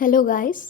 Hello guys,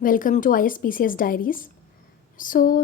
welcome to ISPCS diaries.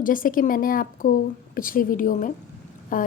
जैसे कि मैंने आपको पिछली वीडियो में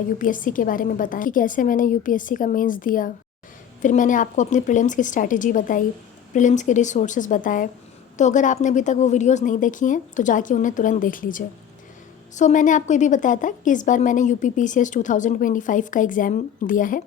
यूपीएससी के बारे में बताया कि कैसे मैंने यूपीएससी का मेंस दिया। फिर मैंने आपको अपने प्रीलिम्स की स्ट्रैटेजी बताई, प्रीलिम्स के रिसोर्सेज बताए। तो अगर आपने अभी तक वो वीडियोस नहीं देखी हैं तो जाके उन्हें तुरंत देख लीजिए। मैंने आपको ये भी बताया था कि इस बार मैंने UPPCS 2025 का एग्ज़ाम दिया है।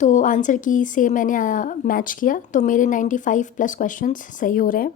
तो आंसर की से मैंने मैच किया तो मेरे 95 प्लस क्वेश्चंस सही हो रहे हैं।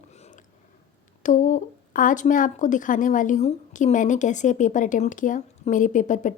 तो आज मैं आपको दिखाने वाली हूँ कि मैंने कैसे पेपर अटेम्प्ट किया, मेरे पेपर पर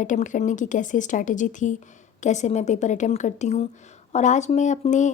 अटेम्प्ट करने की कैसे स्ट्रैटेजी थी, कैसे मैं पेपर अटेम्प्ट करती हूँ। और आज मैं अपने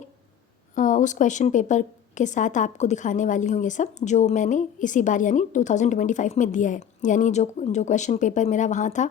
उस क्वेश्चन पेपर के साथ आपको दिखाने वाली हूँ ये सब जो मैंने इसी बार यानी 2025 में दिया है। यानी जो जो क्वेश्चन पेपर मेरा वहाँ था,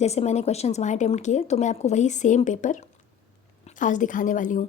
जैसे मैंने क्वेश्चंस वहाँ अटेम्प्ट किए तो मैं आपको वही सेम पेपर आज दिखाने वाली हूँ।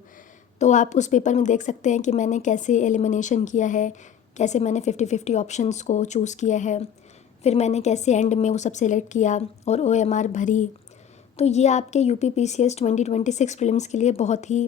तो आप उस पेपर में देख सकते हैं कि मैंने कैसे एलिमिनेशन किया है, कैसे मैंने 50-50 ऑप्शंस को चूज़ किया है, फिर मैंने कैसे एंड में वो सब सेलेक्ट किया और OMR भरी। तो ये आपके UPPCS 2026 प्रीलिम्स के लिए बहुत ही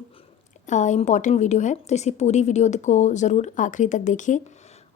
इम्पॉर्टेंट वीडियो है। तो इसी पूरी वीडियो को ज़रूर आखिरी तक देखिए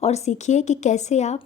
और सीखिए कि कैसे आप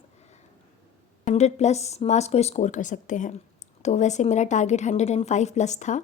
100 प्लस मार्क्स को स्कोर कर सकते हैं। तो वैसे मेरा टारगेट 105 प्लस था,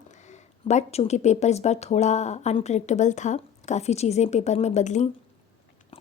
बट चूँकि पेपर इस बार थोड़ा अनप्रेडिक्टेबल था, काफ़ी चीज़ें पेपर में बदली,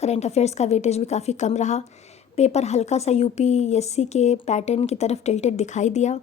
करंट अफेयर्स का वेटेज भी काफ़ी कम रहा, पेपर हल्का सा UPSC के पैटर्न की तरफ टिल्टेड दिखाई दिया।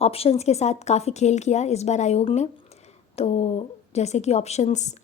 ऑप्शंस के साथ काफ़ी खेल किया इस बार आयोग ने। तो जैसे कि ऑप्शंस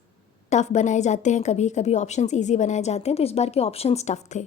टफ़ बनाए जाते हैं, कभी कभी ऑप्शंस इजी बनाए जाते हैं, तो इस बार के ऑप्शंस टफ़ थे।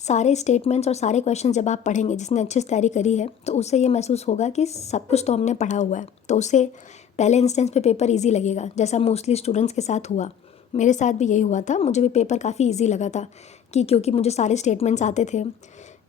सारे स्टेटमेंट्स और सारे क्वेश्चन जब आप पढ़ेंगे, जिसने अच्छे से तैयारी करी है, तो उससे ये महसूस होगा कि सब कुछ तो हमने पढ़ा हुआ है, तो उससे पहले इंस्टेंस पे पेपर इजी लगेगा, जैसा मोस्टली स्टूडेंट्स के साथ हुआ। मेरे साथ भी यही हुआ था, मुझे भी पेपर काफ़ी इजी लगा था कि क्योंकि मुझे सारे स्टेटमेंट्स आते थे।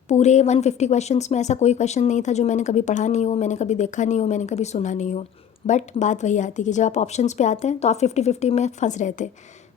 पूरे 150 क्वेश्चंस में ऐसा कोई क्वेश्चन नहीं था जो मैंने कभी पढ़ा नहीं हो, मैंने कभी देखा नहीं हो, मैंने कभी सुना नहीं हो। बट बात वही आती कि जब आप ऑप्शंस पे आते हैं तो आप 50-50 में फंस रहे थे,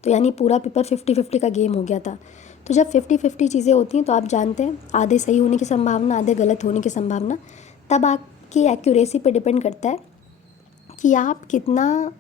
तो यानी पूरा पेपर 50-50 का गेम हो गया था। तो जब 50-50 चीज़ें होती हैं तो आप जानते हैं आधे सही होने की संभावना, आधे गलत होने की संभावना। तब आपकी एक्यूरेसी पे डिपेंड करता है कि आप कितना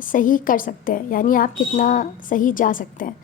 सही कर सकते हैं, यानी आप कितना सही जा सकते हैं।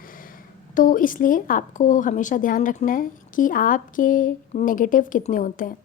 तो इसलिए आपको हमेशा ध्यान रखना है कि आपके नेगेटिव कितने होते हैं।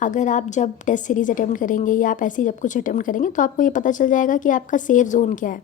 अगर आप जब टेस्ट सीरीज़ अटेम्प्ट करेंगे या आप ऐसे ही जब कुछ अटेम्प्ट करेंगे तो आपको ये पता चल जाएगा कि आपका सेफ़ ज़ोन क्या है।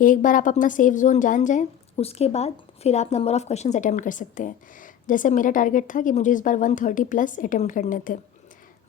एक बार आप अपना सेफ़ ज़ोन जान जाएँ, उसके बाद फिर आप नंबर ऑफ़ क्वेश्चंस अटेम्प्ट कर सकते हैं। जैसे मेरा टारगेट था कि मुझे इस बार 130 प्लस अटेम्प्ट करने थे,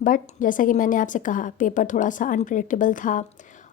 बट जैसा कि मैंने आपसे कहा पेपर थोड़ा सा अनप्रेडिक्टेबल था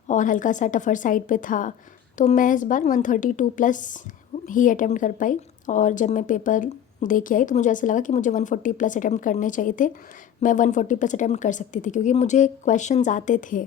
और हल्का सा टफ़र साइड पे था, तो मैं इस बार 132 प्लस ही अटेम्प्ट कर पाई। और जब मैं पेपर दे के आई तो मुझे ऐसा लगा कि मुझे 140 प्लस अटेम्प्ट करने चाहिए थे। मैं 140 प्लस अटेम्प्ट कर सकती थी क्योंकि मुझे क्वेश्चंस आते थे।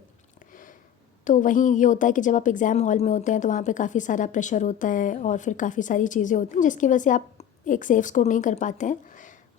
तो वहीं ये होता है कि जब आप एग्ज़ाम हॉल में होते हैं तो वहाँ पे काफ़ी सारा प्रेशर होता है और फिर काफ़ी सारी चीज़ें होती हैं जिसकी वजह से आप एक सेफ़ स्कोर नहीं कर पाते हैं।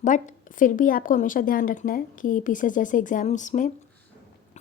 बट फिर भी आपको हमेशा ध्यान रखना है कि PCS जैसे एग्ज़ाम्स में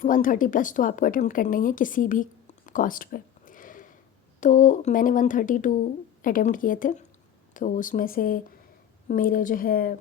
130 प्लस तो आपको अटेम्प्ट करना ही है किसी भी कॉस्ट पे। तो मैंने 132 अटेम्प्ट किए थे, तो उसमें से मेरे जो है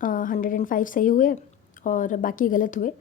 105 सही हुए और बाकी गलत हुए।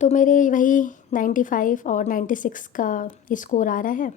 तो मेरे वही 95 और 96 का स्कोर आ रहा है।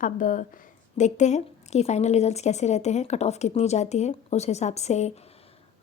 अब देखते हैं कि फ़ाइनल रिज़ल्ट्स कैसे रहते हैं, कट ऑफ कितनी जाती है, उस हिसाब से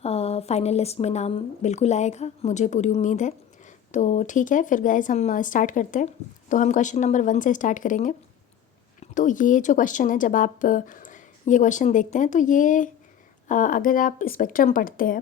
फ़ाइनल लिस्ट में नाम बिल्कुल आएगा, मुझे पूरी उम्मीद है। तो ठीक है, फिर गाइस हम स्टार्ट करते हैं। तो हम क्वेश्चन नंबर 1 से स्टार्ट करेंगे। तो ये जो क्वेश्चन है, जब आप ये क्वेश्चन देखते हैं तो ये अगर आप स्पेक्ट्रम पढ़ते हैं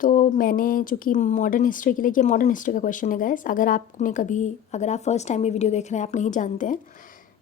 तो मैंने चूँकि मॉडर्न हिस्ट्री के लिए, ये मॉडर्न हिस्ट्री का क्वेश्चन है गाइस। अगर आप फर्स्ट टाइम ये वीडियो देख रहे हैं, आप नहीं जानते हैं,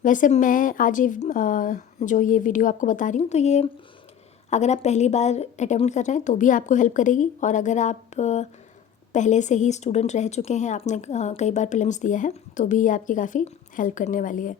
वैसे मैं आज ये जो ये वीडियो आपको बता रही हूँ तो ये अगर आप पहली बार अटेम्प्ट कर रहे हैं तो भी आपको हेल्प करेगी, और अगर आप पहले से ही स्टूडेंट रह चुके हैं, आपने कई बार प्रीलिम्स दिया है, तो भी ये आपकी काफ़ी हेल्प करने वाली है।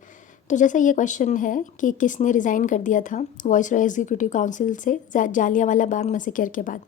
तो जैसा ये क्वेश्चन है कि किसने रिज़ाइन कर दिया था वायसरॉय एग्जीक्यूटिव काउंसिल से जालियांवाला बाग मैसेकर के बाद।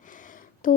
तो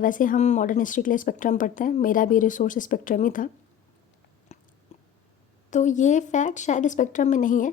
वैसे हम मॉडर्न हिस्ट्री के लिए स्पेक्ट्रम पढ़ते हैं, मेरा भी रिसोर्स स्पेक्ट्रम ही था। तो ये फैक्ट शायद स्पेक्ट्रम में नहीं है,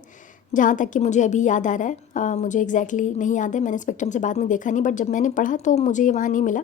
जहाँ तक कि मुझे अभी याद आ रहा है। मुझे एग्जैक्टली नहीं याद है, मैंने स्पेक्ट्रम से बाद में देखा नहीं, बट जब मैंने पढ़ा तो मुझे ये वहाँ नहीं मिला।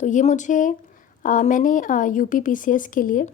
तो ये मुझे मैंने UPPCS के लिए,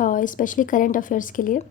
स्पेशली करंट अफेयर्स के लिए,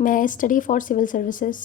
मैं स्टडी फॉर सिविल सर्विसेज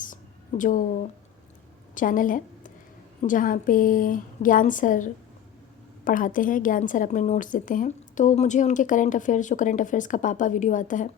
जो चैनल है जहाँ पे ज्ञान सर पढ़ाते हैं, ज्ञान सर अपने नोट्स देते हैं। तो मुझे उनके करंट अफेयर्स, जो करंट अफेयर्स का पापा वीडियो आता है,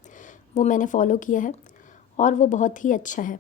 वो मैंने फ़ॉलो किया है और वो बहुत ही अच्छा है।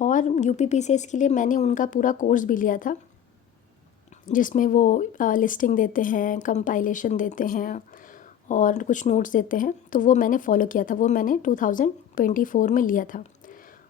और यूपी पीसीएस के लिए मैंने उनका पूरा कोर्स भी लिया था, जिसमें वो लिस्टिंग देते हैं, कंपाइलेशन देते हैं और कुछ नोट्स देते हैं। तो वो मैंने फ़ॉलो किया था, वो मैंने 2024 में लिया था।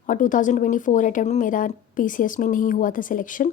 और 2024 अटेम्प्ट में मेरा पीसीएस में नहीं हुआ था सिलेक्शन।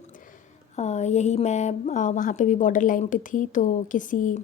यही मैं वहाँ पे भी बॉर्डर लाइन पे थी, तो किसी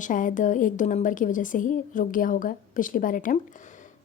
शायद 1-2 नंबर की वजह से ही रुक गया होगा पिछली बार अटेम्प्ट।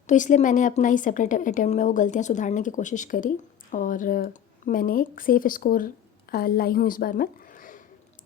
तो इसलिए मैंने अपना ही सेपरेट अटेम्प्ट में वो गलतियाँ सुधारने की कोशिश करी और मैंने एक सेफ़ स्कोर लाई हूँ इस बार मैं।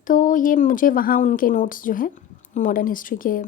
तो ये मुझे वहाँ उनके नोट्स जो हैं मॉडर्न हिस्ट्री के,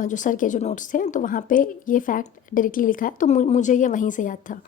जो सर के जो नोट्स थे, तो वहाँ पे ये फैक्ट डायरेक्टली लिखा है, तो मुझे ये वहीं से याद था।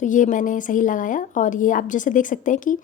तो ये मैंने सही लगाया और ये आप जैसे देख सकते हैं कि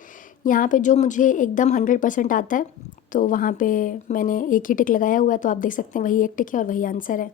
यहाँ पे जो मुझे एकदम 100% आता है, तो वहाँ पे मैंने एक ही टिक लगाया हुआ है। तो आप देख सकते हैं वही एक टिक है और वही आंसर है।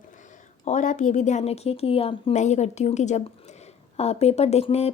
और आप ये भी ध्यान रखिए कि मैं ये करती हूँ कि जब पेपर देखने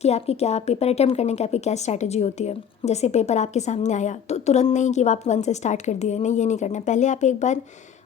की आपकी क्या, पेपर अटेम्प्ट करने की आपकी क्या स्ट्रैटेजी होती है। जैसे पेपर आपके सामने आया तो तुरंत नहीं कि आप 1 से स्टार्ट कर दिए, नहीं, ये नहीं करना है। पहले आप एक बार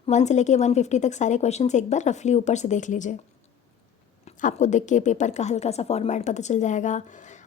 1 से लेके 150 तक सारे क्वेश्चन एक बार रफली ऊपर से देख लीजिए। आपको देख के पेपर का हल्का सा फॉर्मेट पता चल जाएगा,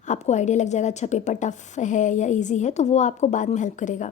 आपको आइडिया लग जाएगा अच्छा पेपर टफ़ है या इजी है, तो वो आपको बाद में हेल्प करेगा।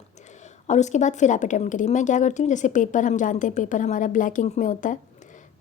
और उसके बाद फिर आप अटेम्प्ट करिए। मैं क्या करती हूँ, जैसे पेपर हम जानते हैं पेपर हमारा ब्लैक इंक में होता है,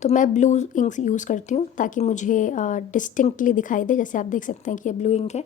तो मैं ब्लू इंक यूज़ करती हूँ ताकि मुझे डिस्टिंक्टली दिखाई दे। जैसे आप देख सकते हैं कि ये ब्लू इंक है,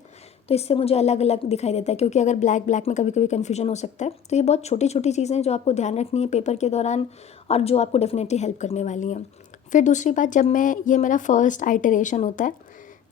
तो इससे मुझे अलग अलग दिखाई देता है, क्योंकि अगर ब्लैक ब्लैक में कभी कभी कन्फ्यूजन हो सकता है। तो ये बहुत छोटी छोटी चीज़ें हैं जो आपको ध्यान रखनी है पेपर के दौरान और जो आपको डेफिनेटली हेल्प करने वाली हैं। फिर दूसरी बात, जब मैं, ये मेरा फर्स्ट आइटरेशन होता है,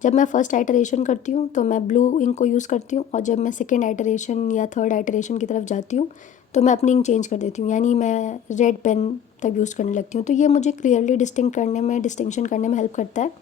जब मैं फर्स्ट आइटरेशन करती हूँ तो मैं ब्लू इंक को यूज़ करती हूँ, और जब मैं सेकेंड आइटरेशन या थर्ड आइटरेशन की तरफ जाती हूँ तो मैं अपनी इंक चेंज कर देती हूँ, यानी मैं रेड पेन तब यूज़ करने लगती हूँ। तो ये मुझे क्लियरली डिस्टिंक्शन करने में हेल्प करता है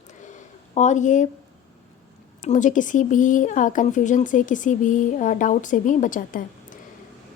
और ये मुझे किसी भी कन्फ्यूजन से, किसी भी डाउट से भी बचाता है।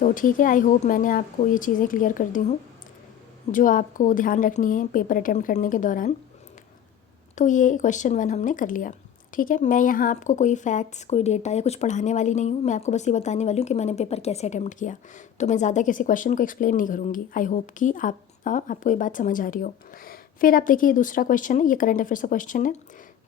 तो ठीक है, आई होप मैंने आपको ये चीज़ें क्लियर कर दी हूँ जो आपको ध्यान रखनी है पेपर अटेम्प्ट करने के दौरान। तो ये क्वेश्चन 1 हमने कर लिया। ठीक है, मैं यहाँ आपको कोई फैक्ट्स, कोई डेटा या कुछ पढ़ाने वाली नहीं हूँ। मैं आपको बस ये बताने वाली हूँ कि मैंने पेपर कैसे अटेम्प्ट किया। तो मैं ज़्यादा किसी क्वेश्चन को एक्सप्लेन नहीं करूँगी। आई होप कि आपको ये बात समझ आ रही हो। फिर आप देखिए, दूसरा क्वेश्चन है, ये करंट अफेयर्स का क्वेश्चन है।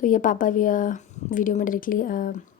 तो ये पापा वीडियो में डायरेक्टली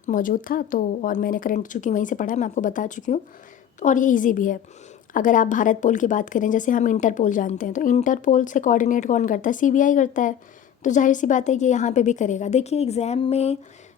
मौजूद था, तो और मैंने करंट चूँकि वहीं से पढ़ा है, मैं आपको बता चुकी हूँ। और ये ईजी भी है। अगर आप भारत पोल की बात करें, जैसे हम इंटरपोल जानते हैं, तो इंटरपोल से कोऑर्डिनेट कौन करता है? सीबीआई करता है। तो जाहिर सी बात है कि यहाँ पे भी करेगा। देखिए, एग्ज़ाम में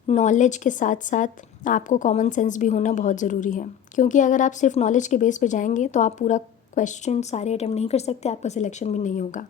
नॉलेज के साथ साथ आपको कॉमन सेंस भी होना बहुत ज़रूरी है, क्योंकि अगर आप सिर्फ नॉलेज के बेस पे जाएंगे तो आप पूरा क्वेश्चन सारे अटेम्प्ट नहीं कर सकते, आपका सिलेक्शन भी नहीं होगा।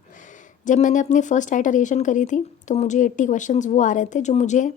जब मैंने अपनी फ़र्स्ट आइटरेशन करी थी तो मुझे 80 क्वेश्चंस वो आ रहे थे जो मुझे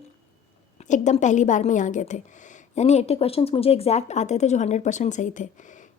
एकदम पहली बार में ही आ गए थे, यानी 80 क्वेश्चंस मुझे एग्जैक्ट आते थे जो 100% सही थे।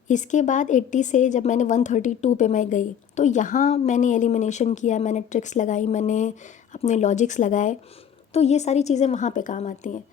इसके बाद 80 से जब मैंने 132 पे मैं गई, तो यहाँ मैंने एलिमिनेशन किया, मैंने ट्रिक्स लगाई, मैंने अपने लॉजिक्स लगाए। तो ये सारी चीज़ें वहाँ पे काम आती हैं।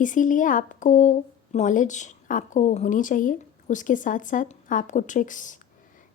इसीलिए आपको नॉलेज आपको होनी चाहिए, उसके साथ साथ आपको ट्रिक्स,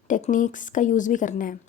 टेक्निक्स का यूज़ भी करना है।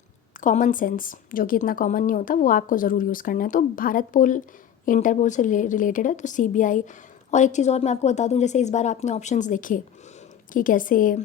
कॉमन सेंस जो कि इतना कॉमन नहीं होता, वो आपको ज़रूर यूज़ करना है। तो भारत पोल इंटरपोल से रिलेटेड है, तो सीबीआई। और एक चीज़ और मैं आपको बता दूं, जैसे इस बार आपने ऑप्शंस देखे कि कैसे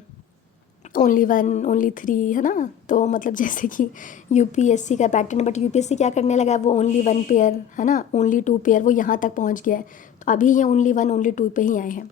ओनली 1, ओनली 3, है ना। तो मतलब जैसे कि यूपीएससी का पैटर्न, बट यूपीएससी क्या करने लगा है, वो ओनली 1 पेयर, है ना, ओनली 2 पेयर, वो यहाँ तक पहुँच गया है। तो अभी ये ओनली 1, ओनली 2 पे ही आए हैं।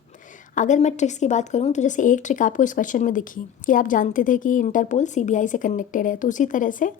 अगर मैं ट्रिक्स की बात करूँ, तो जैसे एक ट्रिक आपको इस क्वेश्चन में दिखी कि आप जानते थे कि इंटरपोल सीबीआई से कनेक्टेड है, तो उसी तरह से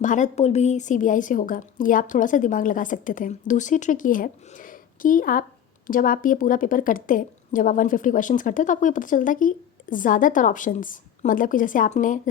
भारत पोल भी सीबीआई से होगा। ये आप थोड़ा सा दिमाग लगा सकते थे। दूसरी ट्रिक ये है कि जब आप ये पूरा पेपर करते, जब आप 150 क्वेश्चन्स करते, तो आपको ये पता चलता कि ज़्यादातर ऑप्शंस, मतलब कि जैसे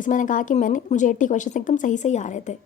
मैंने कहा कि मुझे 80 क्वेश्चन एकदम सही सही आ रहे थे।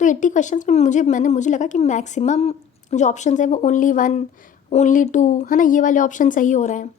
तो 80 क्वेश्चंस में मुझे लगा कि मैक्सिमम जो ऑप्शंस हैं वो ओनली 1, ओनली 2, है ना, ये वाले ऑप्शन सही हो रहे हैं।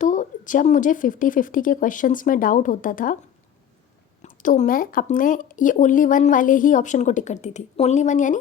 तो जब मुझे 50-50 के क्वेश्चंस में डाउट होता था, तो मैं अपने ये ओनली 1 वाले ही ऑप्शन को टिक करती थी। ओनली 1 यानी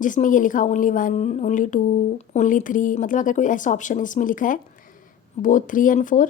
जिसमें ये लिखा ओनली 1, ओनली 2, ओनली 3, मतलब अगर कोई ऐसा ऑप्शन है जिसमें लिखा है बोथ 3 एंड 4,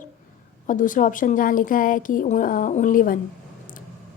और दूसरा ऑप्शन जहाँ लिखा है कि ओनली 1,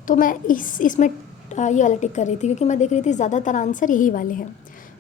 तो मैं इसमें ये वाला टिक कर रही थी, क्योंकि मैं देख रही थी ज़्यादातर आंसर यही वाले हैं।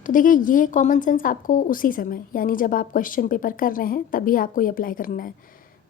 तो देखिए ये कॉमन सेंस आपको उसी समय, यानी जब आप क्वेश्चन पेपर कर रहे हैं तभी आपको ये अप्लाई करना है।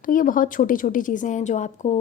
तो ये बहुत छोटी छोटी चीज़ें हैं जो आपको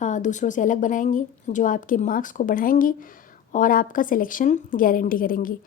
दूसरों से अलग बनाएंगी, जो आपके मार्क्स को बढ़ाएंगी और आपका सिलेक्शन गारंटी करेंगी।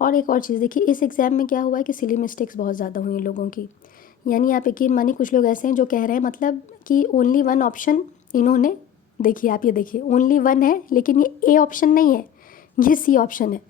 और एक और चीज़ देखिए, इस एग्ज़ाम में क्या हुआ है कि सिली मिस्टेक्स बहुत ज़्यादा हुई हैं लोगों की। यानी आप यकीन मानिए कुछ लोग ऐसे हैं जो कह रहे हैं मतलब कि ओनली वन ऑप्शन इन्होंने, देखिए आप ये देखिए ओनली वन है लेकिन ये ए ऑप्शन नहीं है, ये सी ऑप्शन है।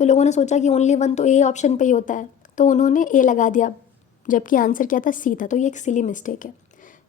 तो लोगों ने सोचा कि ओनली वन तो ए ऑप्शन पे ही होता है, तो उन्होंने ए लगा दिया, जबकि आंसर क्या था, सी था। तो ये एक सिली मिस्टेक है।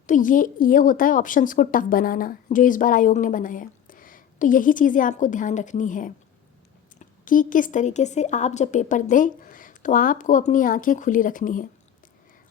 तो ये होता है ऑप्शंस को टफ बनाना, जो इस बार आयोग ने बनाया है। तो यही चीज़ें आपको ध्यान रखनी है कि किस तरीके से आप जब पेपर दें तो आपको अपनी आंखें खुली रखनी है,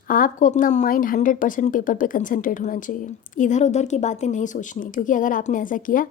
आपको अपना माइंड 100% पेपर पे कंसंट्रेट होना चाहिए, इधर उधर की बातें नहीं सोचनी है, क्योंकि अगर आपने ऐसा किया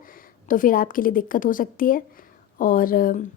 तो फिर आपके लिए दिक्कत हो सकती है और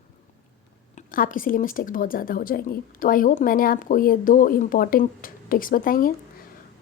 आपकी सिली मिस्टेक्स बहुत ज़्यादा हो जाएंगी। तो आई होप मैंने आपको ये 2 इम्पॉर्टेंट ट्रिक्स बताई हैं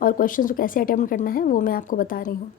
और क्वेश्चन को कैसे अटेम्प्ट करना है वो मैं आपको बता रही हूँ।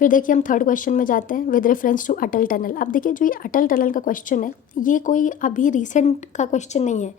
फिर देखिए हम थर्ड क्वेश्चन में जाते हैं, with reference to Atal tunnel. अब देखिए जो ये अटल टनल का क्वेश्चन है, ये कोई अभी रिसेंट का क्वेश्चन नहीं है,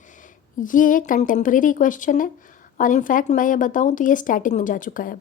ये एक कंटेम्प्रेरी क्वेश्चन है। और इनफैक्ट मैं ये बताऊँ तो ये स्टैटिक में जा चुका है अब,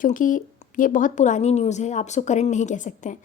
क्योंकि ये बहुत पुरानी न्यूज़ है, आप इसको करंट नहीं कह सकते हैं।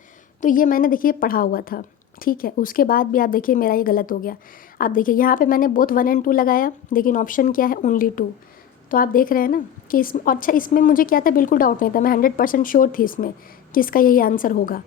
तो ये मैंने देखिए पढ़ा हुआ था, ठीक है, उसके बाद भी आप देखिए मेरा ये गलत हो गया। आप देखिए यहाँ पे मैंने बोथ 1 और 2 लगाया, लेकिन ऑप्शन क्या है, ओनली 2। तो आप देख रहे हैं ना कि इसमें, अच्छा इसमें मुझे क्या था, बिल्कुल डाउट नहीं था, मैं 100% श्योर थी इसमें कि इसका यही आंसर होगा।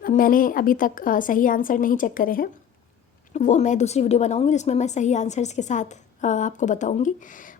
मैंने अभी तक सही आंसर नहीं चेक करे हैं, वो मैं दूसरी वीडियो बनाऊंगी जिसमें मैं सही आंसर्स के साथ आपको बताऊंगी।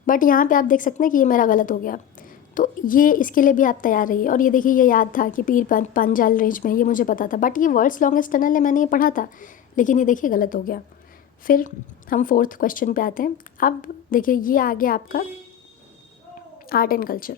बट यहाँ पे आप देख सकते हैं कि ये मेरा गलत हो गया। तो ये इसके लिए भी आप तैयार रहिए। और ये देखिए ये याद था कि पीर पंजाल रेंज में, ये मुझे पता था, बट ये वर्ल्ड्स लॉन्गेस्ट टनल है, मैंने ये पढ़ा था, लेकिन ये देखिए गलत हो गया। फिर हम फोर्थ क्वेश्चन पे आते हैं। अब देखिए ये आ गया आपका आर्ट एंड कल्चर।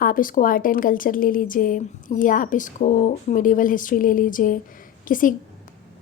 आप इसको आर्ट एंड कल्चर ले लीजिए या आप इसको मिडिवल हिस्ट्री ले लीजिए, किसी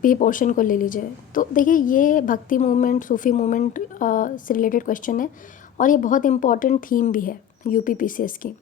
भी पोर्शन को ले लीजिए। तो देखिए ये भक्ति मूवमेंट, सूफी मूवमेंट से रिलेटेड क्वेश्चन है और ये बहुत इंपॉर्टेंट थीम भी है यूपी पीसीएस की।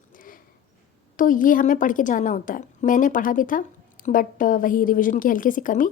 तो ये हमें पढ़ के जाना होता है, मैंने पढ़ा भी था बट वही रिवीजन की हल्की सी कमी।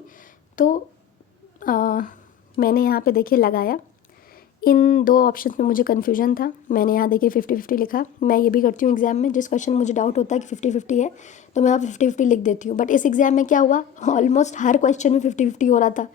तो मैंने यहाँ पे देखिए लगाया, इन 2 ऑप्शन में मुझे कन्फ्यूजन था, मैंने यहाँ देखिए 50-50 लिखा। मैं ये भी करती हूँ एग्ज़ाम में, जिस क्वेश्चन मुझे डाउट होता है कि 50-50 है तो मैं वहाँ 50-50 लिख देती हूँ। बट इस एग्ज़ाम में क्या हुआ, ऑलमोस्ट हर क्वेश्चन में 50-50 हो रहा था,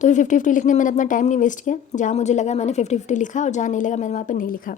तो 50-50 लिखने में मैंने अपना टाइम नहीं वेस्ट किया। जहाँ मुझे लगा मैंने 50-50 लिखा और जहाँ नहीं लगा मैंने वहाँ पर नहीं लिखा।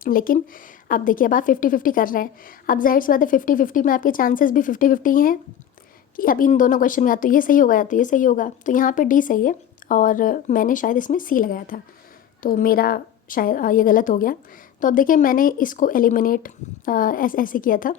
लेकिन अब देखिए अब आप 50-50 कर रहे हैं, अब जाहिर सी बात है 50-50 में आपके चांसेस भी 50-50 ही हैं कि अब इन दोनों क्वेश्चन में या तो ये सही होगा या तो ये सही होगा। तो यहाँ पे डी सही है और मैंने शायद इसमें सी लगाया था, तो मेरा शायद ये गलत हो गया। तो अब देखिए मैंने इसको एलिमिनेट ऐसे किया था,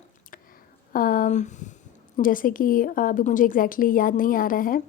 जैसे कि अभी मुझे एग्जैक्टली याद नहीं आ रहा है,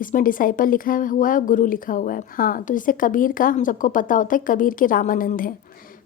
इसमें डिसाइपल लिखा हुआ है और गुरु लिखा हुआ है। हाँ, तो जैसे कबीर का हम सबको पता होता है, कबीर के रामानंद हैं,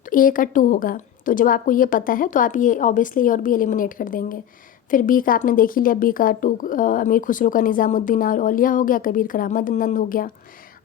तो ए का 2 होगा। तो जब आपको ये पता है तो आप ये ऑब्वियसली और भी एलिमिनेट कर देंगे। फिर बी का आपने देख ही लिया, बी का 2 अमीर खुसरो का निज़ामुद्दीन और औलिया हो गया, कबीर का रामानंद हो गया।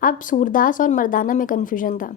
अब सूरदास और मर्दाना में कन्फ्यूजन था,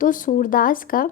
तो सूरदास का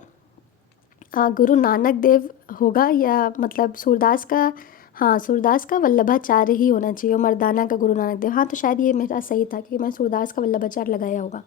गुरु नानक देव होगा या मतलब सूरदास का, हाँ सूरदास का वल्लभाचार्य ही होना चाहिए और मर्दाना का गुरु नानक देव। हाँ तो शायद ये मेरा सही था कि मैं सूरदास का वल्लभाचार्य लगाया होगा।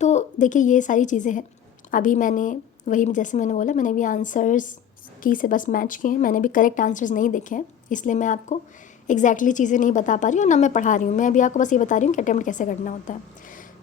तो देखिए ये सारी चीज़ें हैं। अभी मैंने वही, जैसे मैंने बोला, मैंने भी आंसर्स की से बस मैच किए हैं, मैंने भी करेक्ट आंसर्स नहीं देखे हैं, इसलिए मैं आपको एग्जैक्टली चीज़ें नहीं बता पा रही हूँ, ना मैं पढ़ा रही हूँ, मैं अभी आपको बस ये बता रही हूँ कि अटेम्प्ट कैसे करना होता है।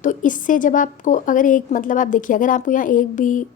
तो इससे जब आपको अगर एक मतलब आप देखिए अगर आपको यहाँ एक भी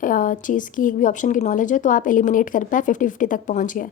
चीज़ की, एक भी ऑप्शन की नॉलेज है तो आप एलिमिनेट कर पाए, 50-50 तक पहुँच गए।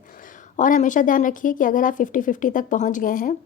और हमेशा ध्यान रखिए कि अगर आप 50-50 तक पहुँच गए हैं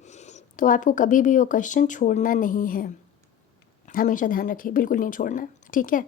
तो आपको कभी भी वो क्वेश्चन छोड़ना नहीं है, हमेशा ध्यान रखिए, बिल्कुल नहीं छोड़ना है, ठीक है।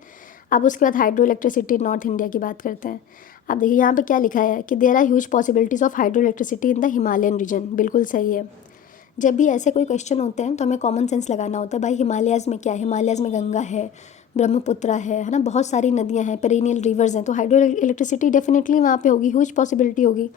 अब उसके बाद हाइड्रो इलेक्ट्रिसिटी नॉर्थ इंडिया की बात करते हैं। अब देखिए यहाँ पे क्या लिखा है कि there are huge possibilities of hydro electricity in the Himalayan region, बिल्कुल सही है। जब भी ऐसे कोई क्वेश्चन होते हैं तो हमें कॉमन सेंस लगाना होता है, भाई हिमालयाज़ में क्या है, हिमालयाज़ में गंगा है, ब्रह्मपुत्र है ना, बहुत सारी नदियाँ हैं, पेरिनियल रिवर्स हैं, तो हाइड्रो इलेक्ट्रिसिटी डेफिनेटली वहाँ पे होगी, ह्यूज पॉसिबिलिटी होगी।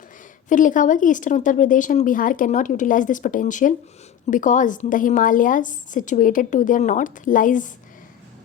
फिर लिखा हुआ है कि eastern Uttar Pradesh and Bihar can not utilise this potential because the Himalayas situated to their north lies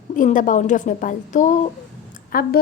in the boundary of Nepal. तो अब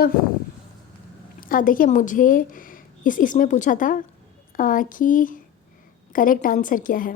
देखिए मुझे इसमें पूछा था कि करेक्ट आंसर क्या है।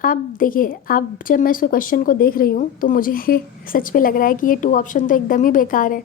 अब देखिए, अब जब मैं इस क्वेश्चन को देख रही हूँ तो मुझे सच में लग रहा है कि ये 2 ऑप्शन तो एकदम ही बेकार है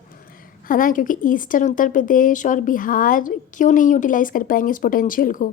ना? क्योंकि ईस्टर्न उत्तर प्रदेश और बिहार क्यों नहीं यूटिलाइज़ कर पाएंगे इस पोटेंशियल को,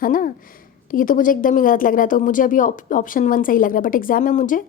है ना? तो ये तो मुझे एकदम ही गलत लग रहा है। तो मुझे अभी ऑप्शन 1 सही लग रहा है, बट एग्ज़ाम में मुझे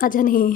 अच्छा नहीं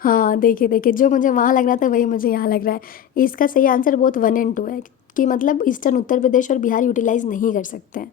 हाँ, देखिए जो मुझे वहाँ लग रहा था वही मुझे यहाँ लग रहा है। इसका सही आंसर बोथ 1 एंड 2 है कि मतलब ईस्टर्न उत्तर प्रदेश और बिहार यूटिलाइज़ नहीं कर सकते हैं,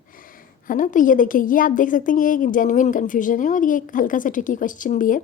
है ना? तो ये देखिए, ये आप देख सकते हैं कि ये एक जेन्युइन कन्फ्यूजन है और ये एक हल्का सा ट्रिकी क्वेश्चन भी है।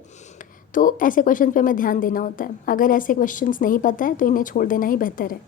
तो ऐसे क्वेश्चन पे हमें ध्यान देना होता है। अगर ऐसे क्वेश्चंस नहीं पता है तो इन्हें छोड़ देना ही बेहतर है।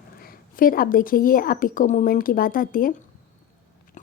फिर आप देखिए, ये अपिको मूवमेंट की बात आती है।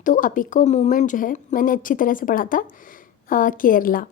तो अपिको मूवमेंट जो है मैंने अच्छी तरह से पढ़ा था केरला।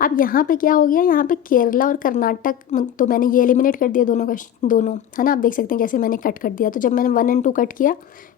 अब यहाँ पे क्या हो गया, यहाँ पे केरला और कर्नाटक तो मैंने ये एलिमिनेट कर दिया दोनों, है ना? आप देख सकते हैं कैसे मैंने कट कर दिया। तो जब मैंने 1 एंड 2 कट किया,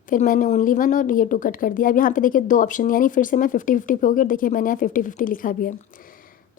फिर मैंने ओनली 1 और ये 2 कट कर दिया। अब यहाँ पे देखिए 2 ऑप्शन, यानी फिर से मैं 50-50 पे हो गई और देखिए मैंने यहाँ 50-50 लिखा भी है।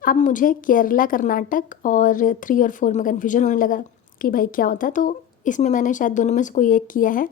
अब मुझे केरला, कर्नाटक और 3 और 4 में कन्फ्यूजन होने लगा कि भाई क्या होता है। तो इसमें मैंने शायद दोनों में से कोई एक किया है।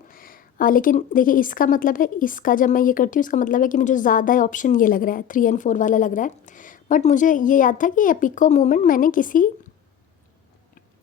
लेकिन देखिए, इसका मतलब है, इसका जब मैं ये करती हूँ इसका मतलब है कि मुझे ज़्यादा ऑप्शन ये लग रहा है, 3 एंड 4 वाला लग रहा है। बट मुझे ये याद था कि एपिको मूवमेंट मैंने किसी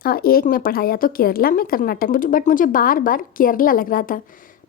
एक में पढ़ा, या तो केरला में, कर्नाटक में, बट मुझे बार बार केरला लग रहा था।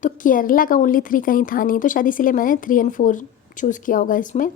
तो केरला का ओनली 3 कहीं था नहीं, तो शायद इसीलिए मैंने 3 एंड 4 चूज़ किया होगा इसमें।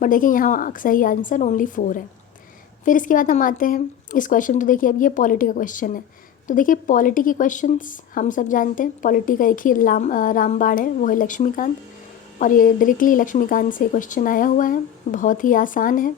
बट देखिए यहाँ सही आंसर ओनली 4 है। फिर इसके बाद हम आते हैं इस क्वेश्चन। तो देखिए अब ये पॉलिटी का क्वेश्चन है। तो देखिए पॉलिटी के क्वेश्चंस हम सब जानते हैं। पॉलिटी का एक ही रामबाण है, वो है लक्ष्मीकांत। और ये डायरेक्टली लक्ष्मीकांत से क्वेश्चन आया हुआ है, बहुत ही आसान है।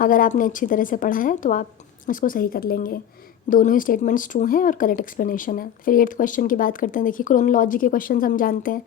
अगर आपने अच्छी तरह से पढ़ा है तो आप इसको सही कर लेंगे। दोनों ही स्टेटमेंट्स ट्रू हैं और करेक्ट एक्सप्लेनेशन है। फिर 8th क्वेश्चन की बात करते हैं। देखिए क्रोनोलॉजी के क्वेश्चन हम जानते हैं।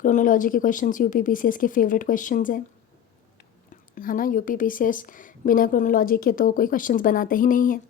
क्रोनोलॉजी के क्वेश्चन यूपीपीसीएस के फेवरेट क्वेश्चन हैं, है ना? यूपीपीसीएस बिना क्रोनोलॉजी के तो कोई क्वेश्चंस बनाते ही नहीं है।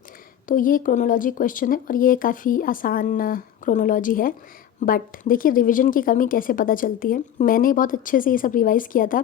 तो ये क्रोनोलॉजी क्वेश्चन है और ये काफ़ी आसान क्रोनोलॉजी है। बट देखिए रिवीजन की कमी कैसे पता चलती है। मैंने बहुत अच्छे से ये सब रिवाइज़ किया था।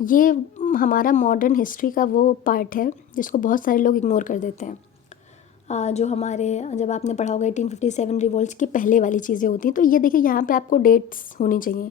ये हमारा मॉडर्न हिस्ट्री का वो पार्ट है जिसको बहुत सारे लोग इग्नोर कर देते हैं। जो हमारे, जब आपने पढ़ा होगा 1857 रिवॉल्ट्स की पहले वाली चीज़ें होती हैं, तो ये देखिए यहाँ पे आपको डेट्स होनी चाहिए।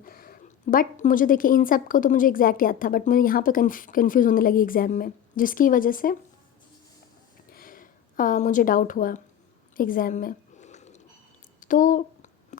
बट मुझे देखिए इन सब को तो मुझे एग्जैक्ट याद था, बट मुझे यहाँ पे कन्फ्यूज़ होने लगी एग्ज़ाम में, जिसकी वजह से मुझे डाउट हुआ एग्ज़ाम में। तो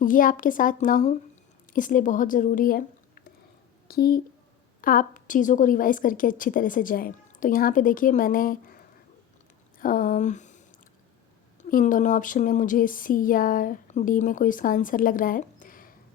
ये आपके साथ ना हो, इसलिए बहुत ज़रूरी है कि आप चीज़ों को रिवाइज़ करके अच्छी तरह से जाएं। तो यहाँ पे देखिए मैंने इन दोनों ऑप्शन में मुझे सी या डी में कोई इसका आंसर लग रहा है।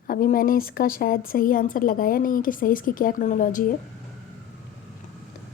अभी मैंने इसका शायद सही आंसर लगाया नहीं है कि सही इसकी क्या क्रोनोलॉजी है।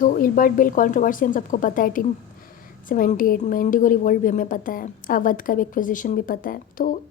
तो इल्बर्ट बिल कंट्रोवर्सी हम सबको पता है 1878 में। इंडिगो रिवोल्ट भी हमें पता है। अवध का भी एक्विजिशन भी पता है। तो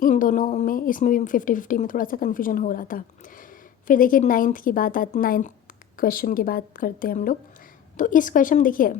इन दोनों में, इसमें भी 50-50 में थोड़ा सा कन्फ्यूजन हो रहा था। फिर देखिए 9th क्वेश्चन की बात करते हैं हम लोग। तो इस क्वेश्चन देखिए,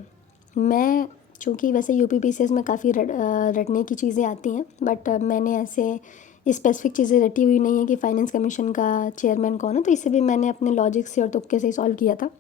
मैं चूँकि वैसे यूपीपीसीएस में काफ़ी रटने की चीज़ें आती हैं, बट मैंने ऐसे स्पेसिफिक चीज़ें रटी हुई नहीं है कि फाइनेंस कमीशन का चेयरमैन कौन है। तो इसे भी मैंने अपने लॉजिक से और तुक्के से ही सॉल्व किया था।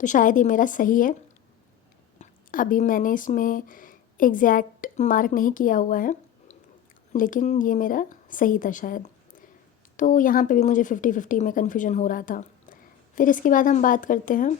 तो शायद ये मेरा सही है। अभी मैंने इसमें एग्जैक्ट मार्क नहीं किया हुआ है, लेकिन ये मेरा सही था शायद। तो यहाँ पे भी मुझे 50-50 में कन्फ्यूजन हो रहा था। फिर इसके बाद हम बात करते हैं,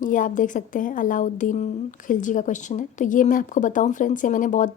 ये आप देख सकते हैं अलाउद्दीन खिलजी का क्वेश्चन है। तो ये मैं आपको बताऊं फ्रेंड्स, ये मैंने बहुत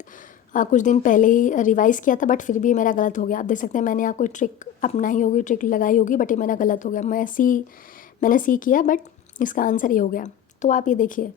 कुछ दिन पहले ही रिवाइज़ किया था, बट फिर भी ये मेरा गलत हो गया। आप देख सकते हैं मैंने यहाँ कोई ट्रिक अपनाई होगी, ट्रिक लगाई होगी, बट ये मेरा गलत हो गया। मैंने सी किया, बट इसका आंसर ये हो गया। तो आप ये देखिए,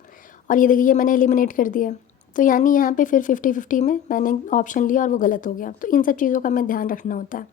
और ये देखिए मैंने एलिमिनेट कर दिया। तो यानी यहाँ पे फिर 50-50 में मैंने ऑप्शन लिया और वो गलत हो गया। तो इन सब चीज़ों का हमें ध्यान रखना होता है।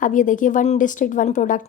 अब ये देखिए 1 डिस्ट्रिक्ट 1 प्रोडक्ट,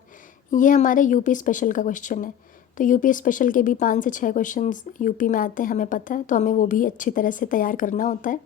ये हमारे यूपी स्पेशल का क्वेश्चन है। तो यूपी स्पेशल के भी 5 से 6 क्वेश्चंस यूपी में आते हैं, हमें पता है। तो हमें वो भी अच्छी तरह से तैयार करना होता है।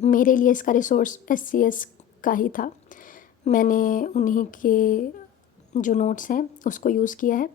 मेरे लिए इसका रिसोर्स SCS का ही था। मैंने उन्हीं के जो नोट्स हैं उसको यूज़ किया है।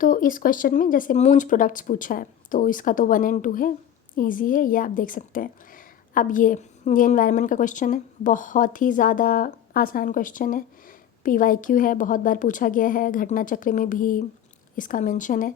तो इस क्वेश्चन में जैसे मूंज प्रोडक्ट्स पूछा है, तो इसका तो 1 एंड 2 है, ईजी है, ये आप देख सकते हैं। अब ये एनवायरनमेंट का क्वेश्चन है, बहुत ही ज़्यादा आसान क्वेश्चन है। PYQ है, बहुत बार पूछा गया है, घटना चक्र में भी इसका मेंशन है।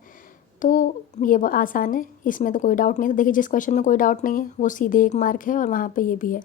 तो ये वो आसान है, इसमें तो कोई डाउट नहीं। तो देखिए जिस क्वेश्चन में कोई डाउट नहीं है वो सीधे 1 मार्क है, और वहाँ पे ये भी है।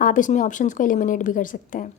आप इसमें ऑप्शंस को एलिमिनेट भी कर सकते हैं।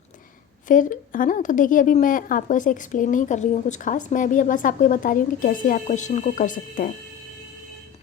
फिर है ना। तो देखिए अभी मैं आपको ऐसे एक्सप्लेन नहीं कर रही हूँ कुछ खास, मैं अभी बस आपको ये बता रही हूँ कि कैसे आप क्वेश्चन को कर सकते हैं।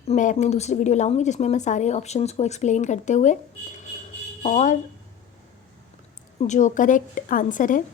मैं अपनी दूसरी वीडियो लाऊंगी जिसमें मैं सारे ऑप्शंस को एक्सप्लेन करते हुए और जो करेक्ट आंसर है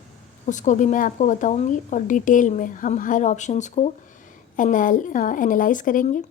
उसको भी मैं आपको बताऊंगी, और डिटेल में हम हर ऑप्शंस को एनालाइज करेंगे,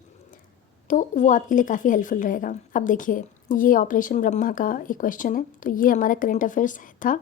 तो वो आपके लिए काफ़ी हेल्पफुल रहेगा। अब देखिए ये ऑपरेशन ब्रह्मा का एक क्वेश्चन है, तो ये हमारा करंट अफेयर्स था,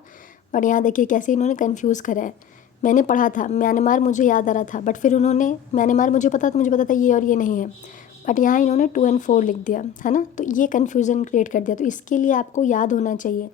बट यहाँ देखिए कैसे इन्होंने कंफ्यूज करा है। मैंने पढ़ा था म्यांमार, मुझे याद आ रहा था, बट फिर उन्होंने म्यांमार मुझे पता था ये और ये नहीं है, बट यहाँ इन्होंने 2 और 4 लिख दिया है ना, तो ये कन्फ्यूज़न क्रिएट कर दिया। तो इसके लिए आपको याद होना चाहिए।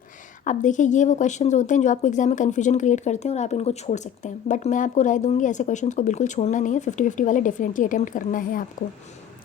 अब देखिए ये वो क्वेश्चंस होते हैं जो आपको एग्जाम में कन्फ्यूजन क्रिएट करते हैं और आप इनको छोड़ सकते हैं, बट मैं आपको राय दूंगी ऐसे क्वेश्चंस को बिल्कुल छोड़ना नहीं है। 50-50 वाले डेफिनेटली अटैम्प्ट करना है आपको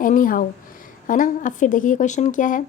एनी हाउ, है ना। अब फिर देखिए ये क्वेश्चन क्या है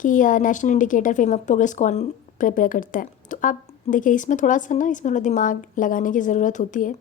कि नेशनल इंडिकेटर फ्रेमवर्क प्रोग्रेस कौन प्रिपेयर करता है। तो आप देखिए इसमें थोड़ा दिमाग लगाने की ज़रूरत होती है।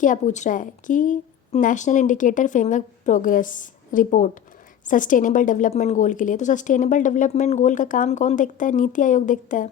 क्या पूछ रहा है कि national indicator framework progress report sustainable development goal के लिए। तो सस्टेनेबल डेवलपमेंट गोल का काम कौन देखता है? नीति आयोग देखता है।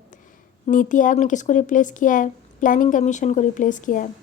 नीति आयोग ने किसको रिप्लेस किया है? प्लानिंग कमीशन को रिप्लेस किया है।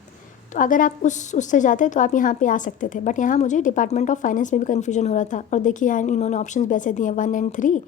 तो अगर आप उससे जाते तो आप यहाँ पे आ सकते थे, बट यहाँ मुझे डिपार्टमेंट ऑफ फाइनेंस में भी कन्फ्यूजन हो रहा था। और देखिए यहाँ इन्होंने ऑप्शन भी ऐसे दिए 1 और 3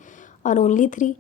और ओनली 3।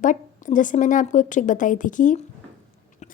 बट जैसे मैंने आपको एक ट्रिक बताई थी कि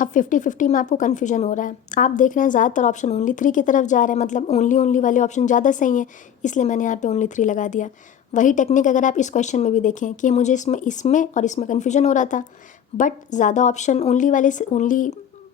अब 50-50 में आपको कन्फ्यूजन हो रहा है, आप देख रहे हैं ज़्यादातर ऑप्शन ओनली 3 की तरफ जा रहे हैं, मतलब ओनली वाले ऑप्शन ज़्यादा सही हैं, इसलिए मैंने यहाँ पे ओनली 3 लगा दिया। वही टेक्निक अगर आप इस क्वेश्चन में भी देखें कि मुझे इसमें और इसमें कन्फ्यूजन हो रहा था, बट ज़्यादा ऑप्शन ओनली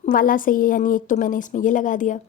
वाला सही है, यानी एक तो मैंने इसमें ये लगा दिया,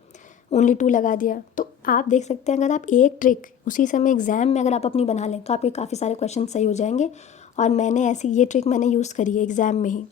ओनली 2 लगा दिया। तो आप देख सकते हैं अगर आप एक ट्रिक उसी समय एग्ज़ाम में अगर आप अपनी बना लें तो आपके काफ़ी सारे क्वेश्चन सही हो जाएंगे। और ये ट्रिक मैंने यूज़ करी है एग्ज़ाम में ही,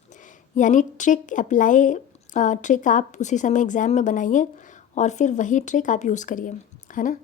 यानी ट्रिक आप उसी समय एग्ज़ाम में बनाइए और फिर वही ट्रिक आप यूज़ करिए, है ना।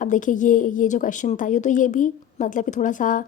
अब देखिए ये जो क्वेश्चन था ये भी मतलब कि थोड़ा सा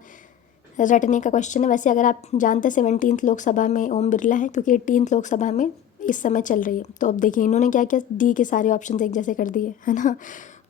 रटने का क्वेश्चन है। वैसे अगर आप जानते हैं 17th लोकसभा में ओम बिरला है, क्योंकि 18th लोकसभा में इस समय चल रही है। तो अब देखिए इन्होंने क्या किया, डी के सारे ऑप्शन एक जैसे कर दिए, है ना।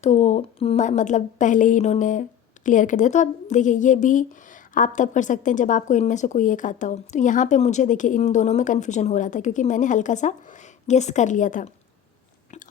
तो मतलब पहले ही इन्होंने क्लियर कर दिया। तो अब देखिए ये भी आप तब कर सकते हैं जब आपको इनमें से कोई एक आता हो। तो यहाँ पे मुझे देखिए इन दोनों में कन्फ्यूजन हो रहा था क्योंकि मैंने हल्का सा गेस कर लिया था।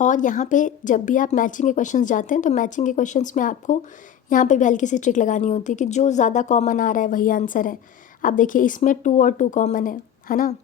और यहाँ पे जब भी आप मैचिंग के क्वेश्चंस जाते हैं तो मैचिंग के क्वेश्चंस में आपको यहाँ पे भी हल्की सी ट्रिक लगानी होती है कि जो ज़्यादा कॉमन आ रहा है वही आंसर है। अब देखिए इसमें 2 और 2 कॉमन है ना।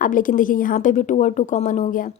अब लेकिन देखिए यहाँ पे भी 2 और 2 कॉमन हो गया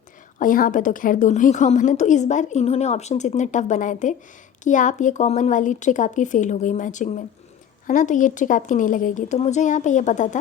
और यहाँ पे तो खैर दोनों ही कॉमन है। तो इस बार इन्होंने ऑप्शंस इतने टफ बनाए थे कि आप ये कॉमन वाली ट्रिक आपकी फ़ेल हो गई मैचिंग में, है ना। तो ये ट्रिक आपकी नहीं लगेगी। तो मुझे यहाँ पे ये पता था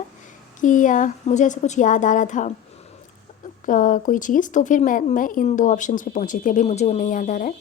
कि मुझे ऐसा कुछ याद आ रहा था कोई चीज़, तो फिर मैं इन 2 ऑप्शंस पे पहुँची थी। अभी मुझे वो नहीं याद आ रहा है,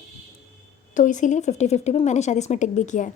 तो इसीलिए 50-50 में मैंने शायद इसमें टिक भी किया है।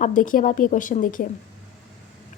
अब देखिए अब आप ये क्वेश्चन देखिए,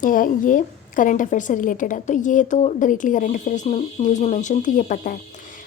ये करंट अफेयर से रिलेटेड है, तो ये तो डायरेक्टली करंट अफेयर्स में न्यूज़ में मेंशन थी, ये पता है।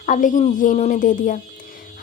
अब लेकिन ये इन्होंने दे दिया,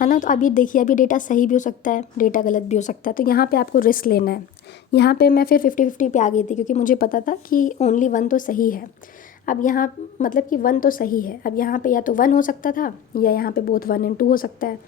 है ना। तो अभी देखिए अभी डेटा सही भी हो सकता है, डेटा गलत भी हो सकता है, तो यहाँ पे आपको रिस्क लेना है। यहाँ पे मैं फिर 50-50 पे आ गई थी क्योंकि मुझे पता था कि ओनली 1 तो सही है। अब यहाँ मतलब कि 1 तो सही है, अब यहाँ पे या तो 1 हो सकता था या यहाँ पे बोथ 1 और 2 हो सकता है।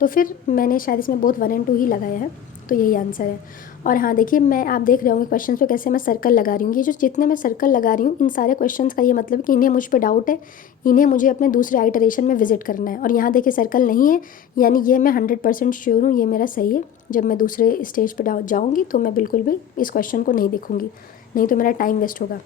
तो फिर मैंने शायद इसमें बोथ 1 और 2 ही लगाया है, तो यही आंसर है। और हाँ देखिए आप देख रहे होंगे क्वेश्चन पे कैसे मैं सर्कल लगा रही हूँ। ये जो जितने मैं सर्कल लगा रही हूँ इन सारे क्वेश्चंस का ये मतलब कि इन्हें मुझ पे डाउट है, इन्हें मुझे अपने दूसरे आइटरेशन में विजिट करना है। और यहाँ देखिए सर्कल नहीं है, यानी ये मैं 100% श्योर हूँ ये मेरा सही है। जब मैं दूसरे स्टेज पर जाऊँगी तो मैं बिल्कुल भी इस क्वेश्चन को नहीं देखूँगी, नहीं तो मेरा टाइम वेस्ट होगा।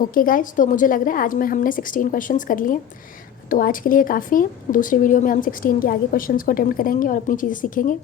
ओके गाइज, तो मुझे लग रहा है आज हमने 16 क्वेश्चंस कर लिए, तो आज के लिए काफ़ी है। दूसरी वीडियो में हम 16 के आगे क्वेश्चंस को अटेम्प्ट करेंगे और अपनी चीज़ें सीखेंगे।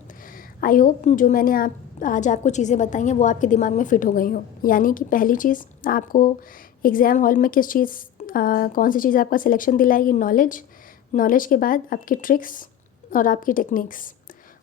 आई होप जो मैंने आज आपको चीज़ें बताई हैं वो आपके दिमाग में फ़िट हो गई हो। यानी कि पहली चीज़ आपको एग्ज़ाम हॉल में कौन सी चीज़ आपका सिलेक्शन दिलाएगी, नॉलेज के बाद आपकी ट्रिक्स और आपकी टेक्निक्स,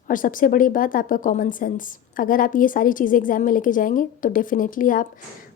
और सबसे बड़ी बात आपका कॉमन सेंस। अगर आप ये सारी चीज़ें एग्ज़ाम में लेके जाएंगे तो डेफिनेटली आप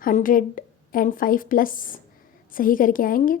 105+ सही करके आएंगे।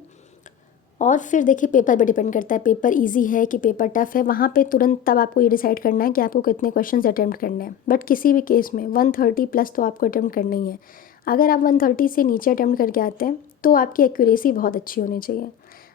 और फिर देखिए पेपर पे डिपेंड करता है, पेपर इजी है कि पेपर टफ है, वहाँ पे तुरंत तब आपको ये डिसाइड करना है कि आपको कितने क्वेश्चंस अटेम्प्ट करने हैं। बट किसी भी केस में 130+ तो आपको अटेम्प्ट करना ही है। अगर आप 130 से नीचे अटेम्प्ट करके आते हैं तो आपकी एक्यूरेसी बहुत अच्छी होनी चाहिए।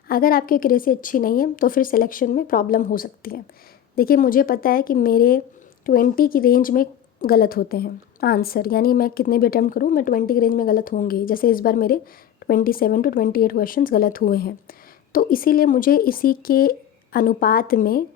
अगर आपकी एक्यूरेसी अच्छी नहीं है तो फिर सिलेक्शन में प्रॉब्लम हो सकती है। देखिए मुझे पता है कि मेरे 20 की रेंज में गलत होते हैं आंसर, यानी मैं कितने भी अटेम्प्ट करूँ मैं 20 की रेंज में गलत होंगी। जैसे इस बार मेरे 27 to 28 क्वेश्चंस गलत हुए हैं। तो इसीलिए मुझे इसी के अनुपात में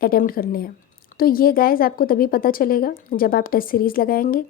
अटेम्प्ट करने हैं। तो ये गाइस आपको तभी पता चलेगा जब आप टेस्ट सीरीज़ लगाएंगे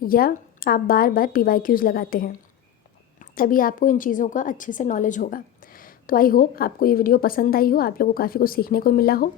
या आप बार बार PYQs लगाते हैं, तभी आपको इन चीज़ों का अच्छे से नॉलेज होगा। तो आई होप आपको ये वीडियो पसंद आई हो, आप लोगों को काफ़ी कुछ सीखने को मिला हो।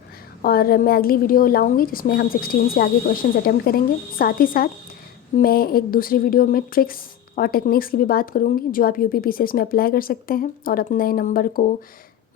और मैं अगली वीडियो लाऊंगी जिसमें हम 16 से आगे क्वेश्चंस अटेम्प्ट करेंगे। साथ ही साथ मैं एक दूसरी वीडियो में ट्रिक्स और टेक्निक्स की भी बात करूंगी जो आप UPPCS में अप्लाई कर सकते हैं और अपने नंबर को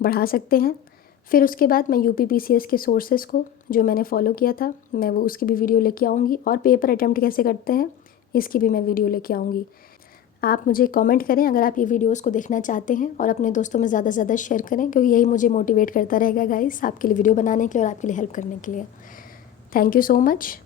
बढ़ा सकते हैं। फिर उसके बाद मैं UPPCS के सोर्सेज़ को जो मैंने फॉलो किया था मैं वो उसकी भी वीडियो लेके आऊँगी, और पेपर अटेम्प्ट कैसे करते हैं इसकी भी मैं वीडियो लेके आऊँगी। आप मुझे कमेंट करें अगर आप ये वीडियोस को देखना चाहते हैं, और अपने दोस्तों में ज़्यादा से ज़्यादा शेयर करें, क्योंकि यही मुझे मोटिवेट करता रहेगा गाइस आपके लिए वीडियो बनाने के लिए और आपके लिए हेल्प करने के लिए। Thank you so much.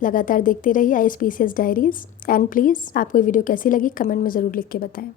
लगातार देखते रहिए ISPCS डायरीज़, एंड प्लीज़ आपको ये वीडियो कैसी लगी कमेंट में ज़रूर लिख के बताएं।